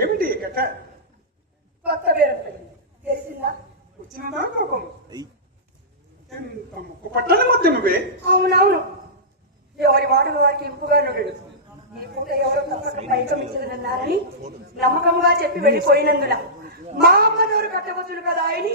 ఏమిటి కథ? కొత్త వేరే తెలిసిందా? వచ్చినదా కోపం పట్టణ మధ్యమే. అవునవును, ఎవరి వాడుల వారికి ఇంపుగా నుడు ఈ పూట ఎవరో తప్పక పైకమించదన్నారని నమ్మకంగా చెప్పి వెళ్ళిపోయినందున మా అమ్మ నోరు కట్టవచ్చును కదా అని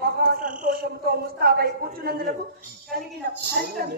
మహా సంతోషంతో ముస్తాబై కూర్చున్నందులకు కలిగిన ఫలితం.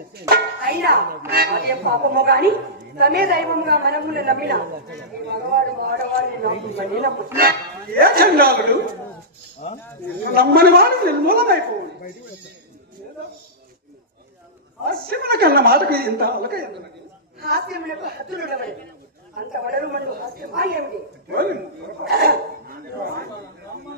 అయినా అదేం పాపమో గాని తమే దైవంగా మనమును నమ్మిన మగవాడు ఆడవాడిని నమ్ముమని నమ్ముతున్నా. ఏ చండాలుడు నమ్మని వాడు నిర్మూలమైపోవు. హాస్యముల కన్నా మాటకు ఇంత అలక ఎందుకని? హాస్యములకు హద్దులుడవై అంత వడరు మండు హాస్యమా ఏమిటి?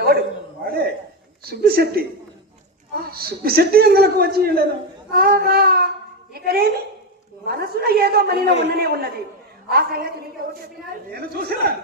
ఎవడు? వాడే సుబ్బిశెట్టి. సుబ్బిశెట్టి ఎందుకు వచ్చి వెళ్ళాను? ఇక్కడేమి మనసులో ఏదో మలిన ఉన్ననే ఉన్నది. ఆ సంగతి నీకెవరు చెప్పినారు? నేను చూసినాను.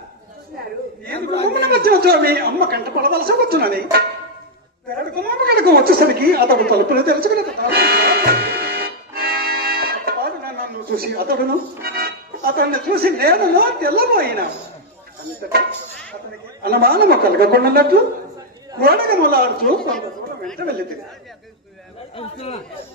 మీ అమ్మ కంట పడవలసి వచ్చునని గుమ్మమ్మ కనుక వచ్చేసరికి అతడు తలుపులు తెలుసుకుని నన్ను చూసి అతన్ని చూసి నేను తెల్లబోయినా. అంతటా అతనికి అనుమానము కలగకుండాన్నట్లు గోడగములాడుతూ కొంత దూరం వెంట వెళ్ళింది.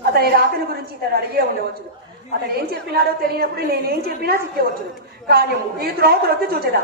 అతని రాకని గురించి ఇతడు అడిగే ఉండవచ్చు. అతడు ఏం చెప్పినాడో తెలియనప్పుడు నేనేం చెప్పినా చిక్కేవచ్చు. కానీ ఈ త్రోవకు చూచేదా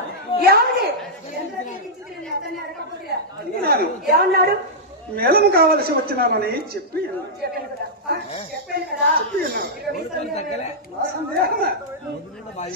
ఏమన్నాడు? మేళము కావలసి వచ్చినామని చెప్పి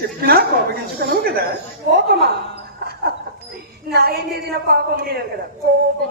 చెప్పినా కోపగించుకున్నావు కదా. కోపమా? నా ఏం చేసిన పాపం లేదు కదా. కోపం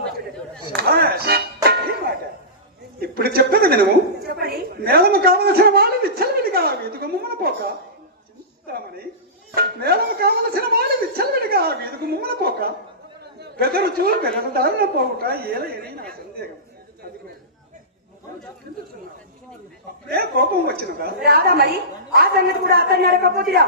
ఇప్పుడు చెప్పేది వినము. చెప్పండి. మేళము కావలసిన వాళ్ళు విచ్చలవిడిగా వీధుకు ముమ్మల పోక చింతామని. మేళము కావలసిన వాళ్ళు విచ్చలవిడిగా వీధుకు ముమ్మల పోక బెదరుచూ బెదరదారుల పోవుట ఏలని నా సందేహం. అప్పుడే కోపం వచ్చినదా? రాదా మరి? ఆ సంగతి కూడా అతన్ని అడగకపోతురా?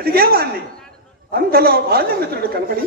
అడిగేవాణ్ణి. అంతలో బాల్యమిత్రుడు కనపడి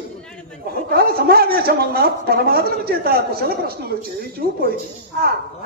బహుకాల సమావేశం వల్ల పరమాదుల చేత కుశల ప్రశ్నలు చేయించుపోయింది.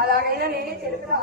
అలాగైనా నేనే తెలుపుతా.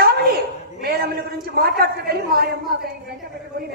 ఏమని మేడముల గురించి మాట్లాడుతుందని మా అమ్మ అతని వెంట పెట్టుకుని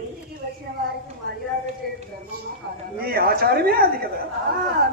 ఇంటికి వచ్చిన వారికి మర్యాద చేయడం ధర్మమా కాదా? నీ ఆచారమే అది కదా.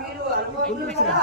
మీరు అనుభవించారు కదా.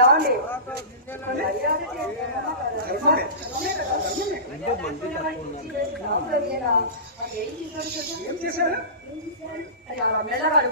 ఏమండి మర్యాద చేయడం మెల్లగాడు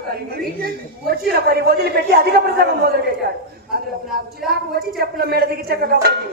వచ్చిన పని వదిలిపెట్టి అధిక ప్రసంగం మొదలు పెట్టాడు. అందులో నాకు చిరాకు వచ్చి చెప్పుల మేడ దిగి చక్కగా పోయింది.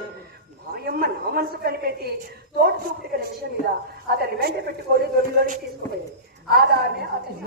మాయమ్మ నా మనసు కనిపెట్టి తోట చూపుటికి విషయం మీద అతన్ని వెంట పెట్టుకొని దొరిలోకి తీసుకుపోయింది. ఆ దాన్ని అతన్ని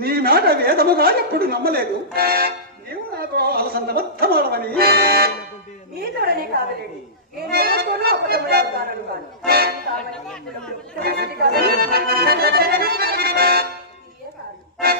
నీ మాట వేదముగా ఎప్పుడు నమ్మలేదు. నీవు నాకు అలసందబద్ధమాడవని నీతోడనే కాదలేండి, నేను ఎవరితోనూ అబద్ధములాడుతానని కాదు.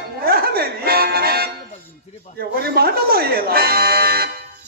స్నేహమేమి ఎవరి మాటలో ఎలా?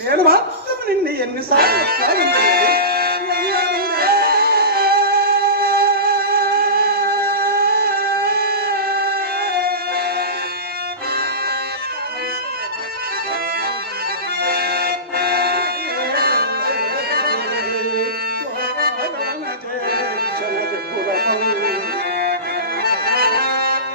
నేను మాత్రం నిన్ను ఎన్నిసార్లు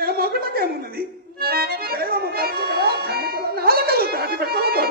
ఏమొకటకేమున్నది? దైవము తరచుగా కన్నుకల నాలుకలు దాటి పెట్టలతో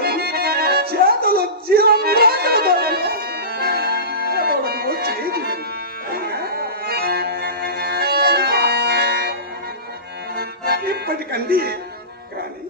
చేతులు జీవన్మృతులతో చేతులు ఇప్పటికంది కానీ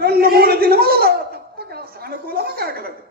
2-3 దినములలో తప్పక సానుకూలము కాగలదు.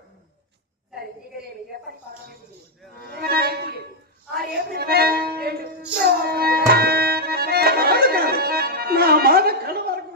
నా మాట కడ వరకు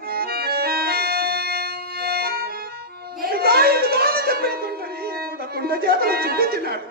కుండ చేతలు చూపించినాడు.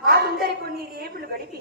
ఆ తుందరి కొన్ని రేపులు గడిపి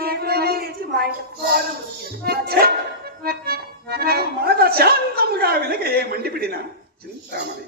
చేతులు మా మాట శాంతముగా వెనక ఏ మండిపిడినా చింతామణి,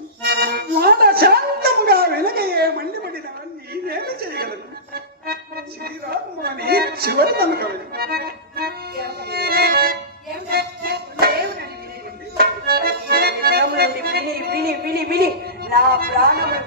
మాట శాంతముగా వెనక ఏ మండిపడినా నేనేమి చేయగలను? శ్రీరామని చివరి నమ్మకం విని విని విని నా ప్రాణము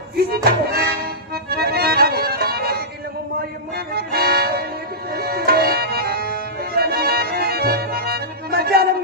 మధ్యాహ్నం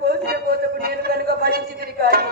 కోసిన కోతకు నేను కనుక భరించింది కానీ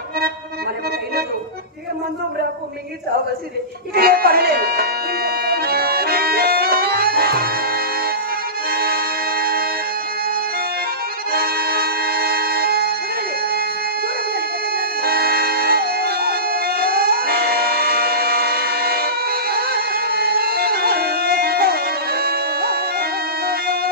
మనకు ఇక మందు బ్రాకు మింగి చావలసింది ఇక ఏ పడలేదు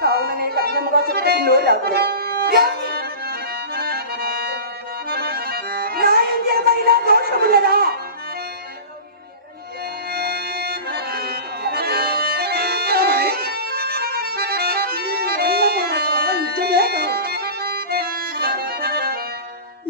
కావుననే కఠినముగా చెప్పుటకు నోరు రాకుండా న్యాయం ఏమైనా దోషమున్నదా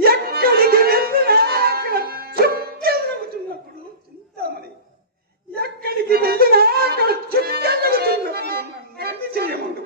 ఎక్కడికి వెళ్ళినా అక్కడ చుట్టెళ్ళగుతున్నప్పుడు చింతామణి ఎక్కడికి వెళ్ళినా అక్కడ చుట్టెళ్ళగుతున్నప్పుడు నన్నేమి చేయమండు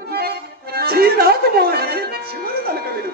చీరాకు మోని చివరి తనక విలువ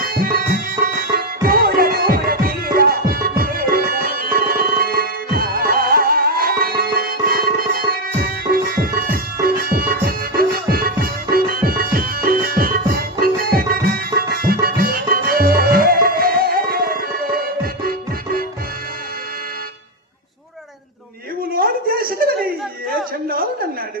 నీవు నోడు చేసినవని ఏ చండాలు అన్నాడు.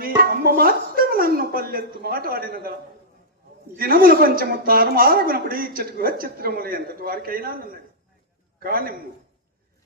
మీ అమ్మ మాత్రం నన్ను పల్లెత్తు మాట్లాడినదా? దినములు కొంచెము తారుమారగునప్పుడు ఇచ్చటికి చిత్రములు ఎంతటి వారికైనా అన్నది. కానీ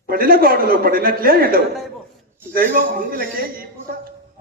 పడిన గోడలో పడినట్లే ఉండవు. దైవం అందులకే ఈ పూట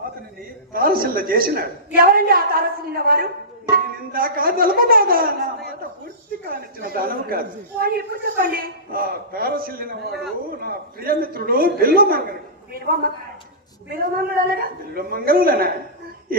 అతనిని తారసిల్ల చేసినాడు. ఎవరండి ఆ తారసిల్లిన వారు? నేను ఇందాక నలపబాదా నా మాట పూర్తి కానిచ్చిన దానం కాదు. ఇప్పుడు చెప్పండి. ఆ తారసిల్లిన వాడు నా ప్రియమిత్రుడు బిల్వమంగళుడు. బిల్వమంగళులనా?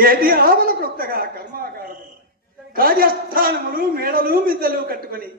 ఏది ఆవుల కొత్తగా కర్మాగారము కార్యస్థానములు మేడలు మిద్దలు కట్టుకుని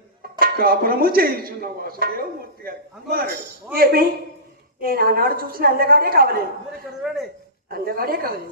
కాపురము చేయించున్న వాసుదేవమూర్తి గారి కుమారుడు. ఏమి నేను ఆనాడు చూసిన అందగాడే కావాలి. అందగాడే కావాలి.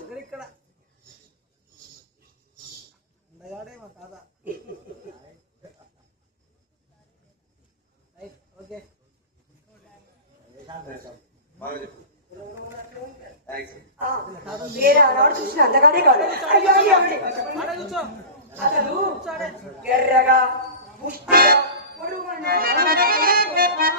నేను ఆనాడు చూసిన అందగాడే కావాలి. అతను ఎర్రగా పుష్టిగా పొడుగుగా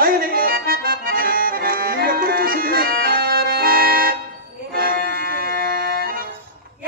ఆయనే ఎప్పుడు చూసింది?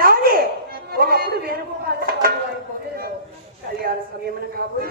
ఏమండి ఒకప్పుడు వేణుగోపాల స్వామి వారి కోటలో కళ్యాణ సమయమున కాబోయి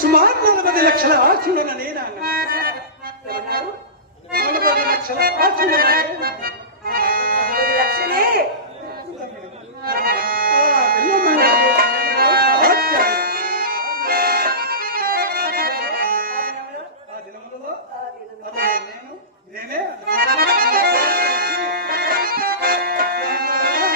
సుమారు 40 లక్షల ఆస్తులను నేను ఏమన్నారు? 40 లక్షల ఆస్తులను లక్షలే నేనే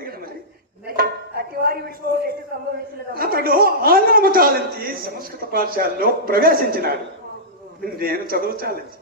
బతికిన మరి మరి అతివారి విషయం ఎటు సంభవించినదా? అతడు ఆంగ్లము చాలించి సంస్కృత పాఠశాలలో ప్రవేశించినాడు. నేను చదువు చాలించి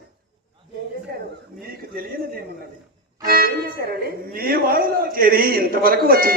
ఏం చేశారు? నీకు తెలియనిదేమున్నది? ఏం చేశారండి? మీ వారిలో చేరి ఇంతవరకు వచ్చి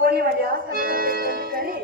పోనివ్వండి, ఆ సంగతి తెలుసు కానీ,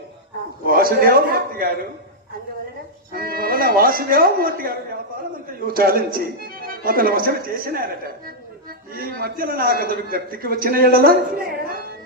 వాసుదేవమూర్తి గారు అందువలన అందువలన వాసుదేవమూర్తి గారు వ్యాపారం అంతా చాలించి అతను వసూలు చేసినారట. ఈ మధ్యలో నాకు అతడు దప్తికి వచ్చిన ఎడలా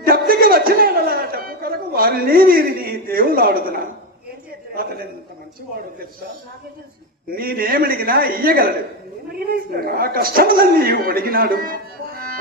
డబ్బుకి వచ్చిన ఎడలా డబ్బు కొరకు వారిని వీరిని దేవుళ్ళు ఆడుతున్నా. ఏం చేస్తారు? అతడు ఎంత మంచివాడు తెలుసా? నాకే తెలుసు. నేనేమడిగినా ఇయ్యగలడు. ఏమడిగినా ఇస్తాడు. నా కష్టములన్నీ అడిగినాడు.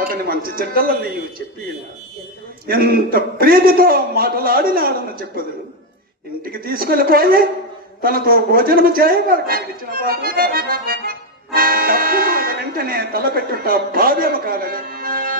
అతని మంచి చెడ్డలన్నీ చెప్పి ఉన్నాడు. ఎంత ప్రీతితో మాటలాడినాడని చెప్పదు. ఇంటికి తీసుకెళ్ళిపోయి తనతో భోజనము చేయవాడు ఇచ్చిన పాటు డబ్బు మాట వెంటనే తలపెట్టుట భావ్యము కాదని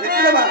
మిత్రమా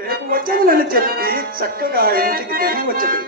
రేపు వచ్చదనని చెప్పి చక్కగా ఇంటికి తిరిగి వచ్చదు.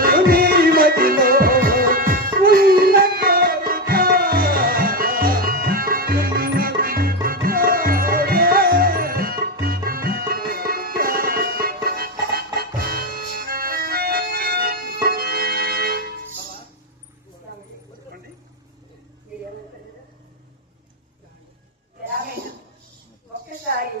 ఒక్కసారి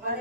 మన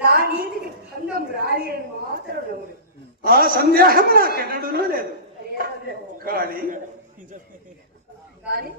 నా నీతికి భంగం రాని అని మాత్రం నమ్ముడు. ఆ సందేహం నాకెన్నడూ లేదు. కానీ కానీ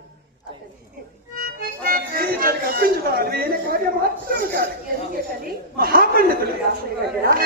అప్పించుకోవాలి కార్యం మాత్రం కాదు. ఎందుకండి మహాపండితుడు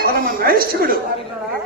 పరమ నైష్ఠుడు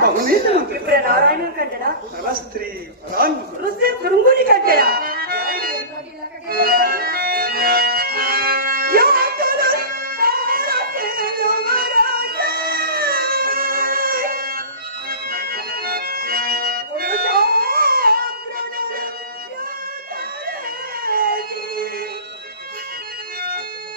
బహునీతిమంతుడు ఇప్పుడు నారాయణ కంటేనా నరస్త్రీ పరాన్ముఖుడు రుచి తురుంగుని కంటేనా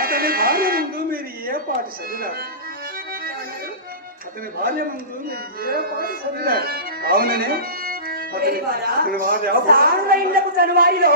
అతని భార్య ముందు మీరు ఏ పాటి సరిరారు అతని భార్య ముందు మీరు ఏ పాటి సరిరారు కావుననే అతని భార్య సారుల ఇండ్లకు తనువారిలో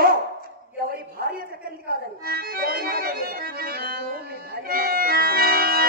ఎవరి భార్య చక్కని కాదని ఎవరి మాట వినరు. మీ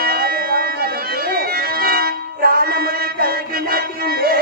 భార్య రావాలంటే ప్రాణములు కలిగినట్టుండే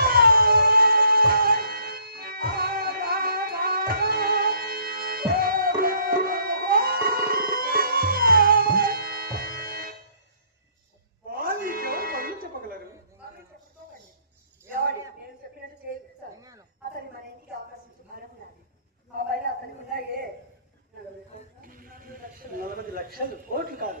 లక్షలు కోట్లు కాదు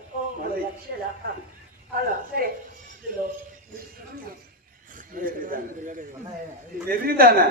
ఎదిరిదానా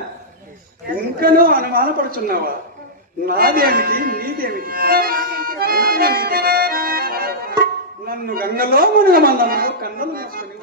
ఇంకనూ అనుమానపడుచున్నావా నాదేమిటి నీదేమిటి నన్ను గంగలో మునగమన్నను కన్నులు మూసుకొని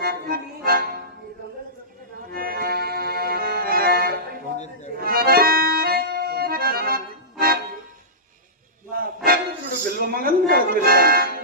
నా పుత్రుడు బిల్వమంగళం కాదు వెళ్తాను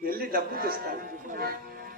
వెళ్ళి డబ్బు తెస్తాను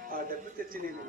ఆ డబ్బు తెచ్చి నేను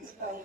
ఇస్తాను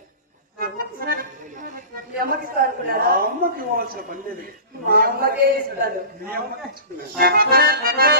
మా అమ్మకి ఇవ్వాల్సిన పని లేదు మా అమ్మకే ఇస్తారు మీ అమ్మకి ఇచ్చుకున్నాను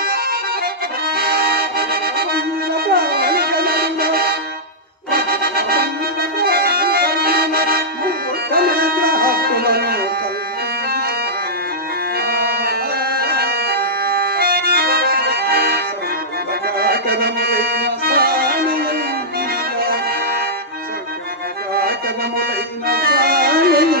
కనములైన సాయము,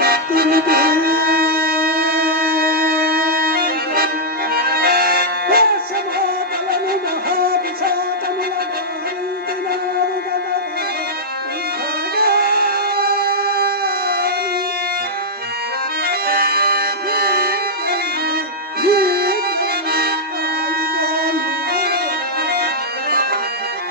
భక్తునిదే.